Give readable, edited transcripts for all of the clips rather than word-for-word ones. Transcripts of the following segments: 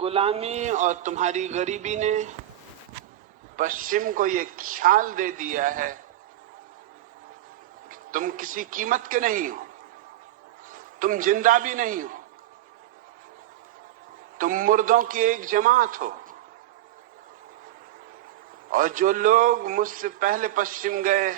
गुलामी और तुम्हारी गरीबी ने पश्चिम को ये ख्याल दे दिया है कि तुम किसी कीमत के नहीं हो, तुम जिंदा भी नहीं हो, तुम मुर्दों की एक जमात हो। और जो लोग मुझसे पहले पश्चिम गए,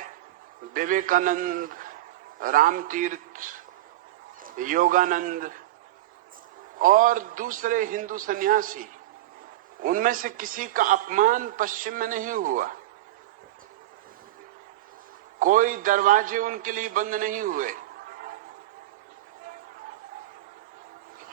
विवेकानंद, रामतीर्थ, योगानंद और दूसरे हिंदू सन्यासी, उनमें से किसी का अपमान पश्चिम में नहीं हुआ। कोई दरवाजे उनके लिए बंद नहीं हुए,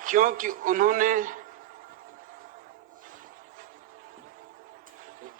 क्योंकि उन्होंने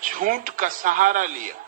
झूठ का सहारा लिया।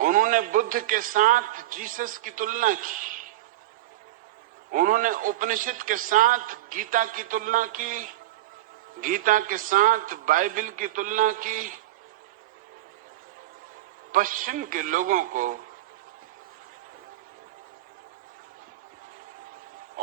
उन्होंने बुद्ध के साथ जीसस की तुलना की, उन्होंने उपनिषद के साथ गीता की तुलना की, गीता के साथ बाइबल की तुलना की। पश्चिम के लोगों को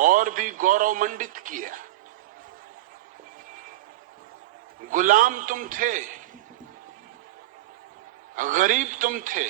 और भी गौरवमंडित किया। गुलाम तुम थे, गरीब तुम थे,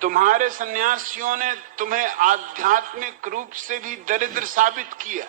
तुम्हारे सन्यासियों ने तुम्हें आध्यात्मिक रूप से भी दरिद्र साबित किया,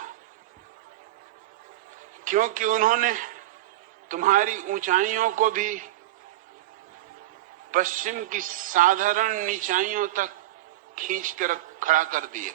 क्योंकि उन्होंने तुम्हारी ऊंचाइयों को भी पश्चिम की साधारण नीचाइयों तक खींच कर खड़ा कर दिया।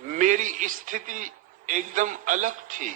मेरी स्थिति एकदम अलग थी।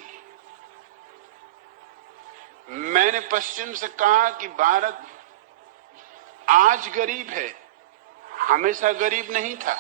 मैंने पश्चिम से कहा कि भारत आज गरीब है, हमेशा गरीब नहीं था।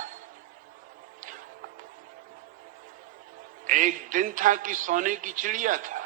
एक दिन था कि सोने की चिड़िया था।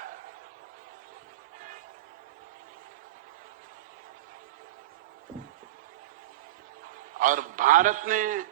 और भारत ने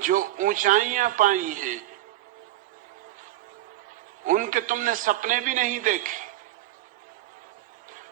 जो ऊंचाइयां पाई हैं, उनके तुमने सपने भी नहीं देखे।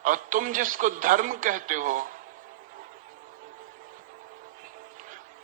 और तुम जिसको धर्म कहते हो,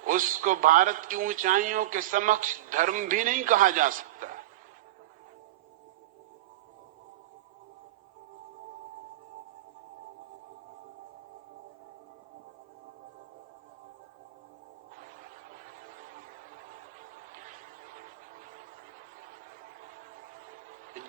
उसको भारत की ऊंचाइयों के समक्ष धर्म भी नहीं कहा जा सकता।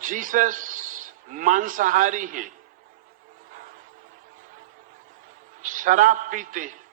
जीसस मांसाहारी हैं, शराब पीते हैं।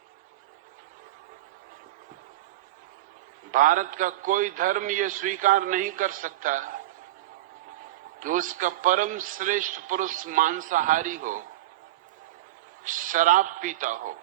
भारत का कोई धर्म ये स्वीकार नहीं कर सकता कि उसका परम श्रेष्ठ पुरुष मांसाहारी हो, शराब पीता हो,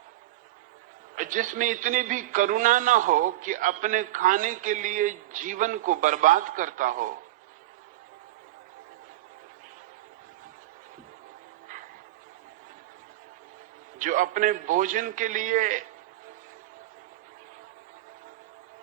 जिसमें इतनी भी करुणा न हो कि अपने खाने के लिए जीवन को बर्बाद करता हो। जो अपने भोजन के लिए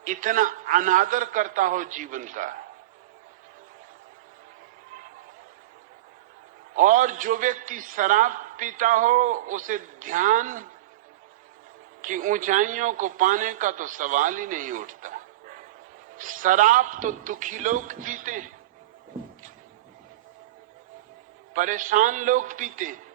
इतना अनादर करता हो जीवन का। और जो व्यक्ति शराब पीता हो, उसे ध्यान की ऊंचाइयों को पाने का तो सवाल ही नहीं उठता। शराब तो दुखी लोग पीते हैं, परेशान लोग पीते हैं,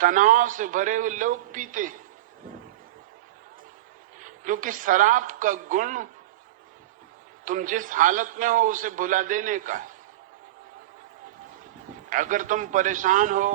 तनाव से भरे हुए लोग पीते हैं, क्योंकि शराब का गुण तुम जिस हालत में हो उसे भुला देने का है। अगर तुम परेशान हो,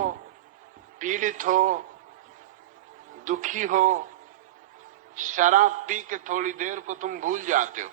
पीड़ित हो, दुखी हो, शराब पी के थोड़ी देर को तुम भूल जाते हो।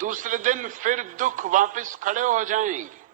दूसरे दिन फिर दुख वापस खड़े हो जाएंगे।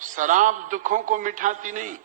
शराब दुखों को मिटाती नहीं,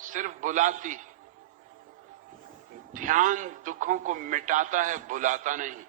सिर्फ बुलाती। ध्यान दुखों को मिटाता है, बुलाता नहीं।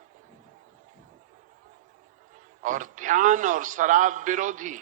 और ध्यान और शराब विरोधी।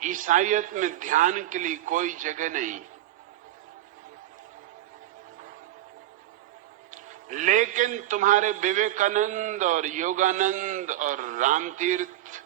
ईसाईयत में ध्यान के लिए कोई जगह नहीं, लेकिन तुम्हारे विवेकानंद और योगानंद और रामतीर्थ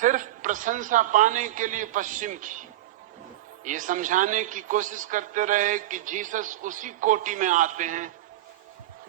सिर्फ प्रशंसा पाने के लिए पश्चिम की ये समझाने की कोशिश करते रहे कि जीसस उसी कोटि में आते हैं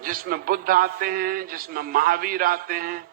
जिसमें बुद्ध आते हैं, जिसमें महावीर आते हैं,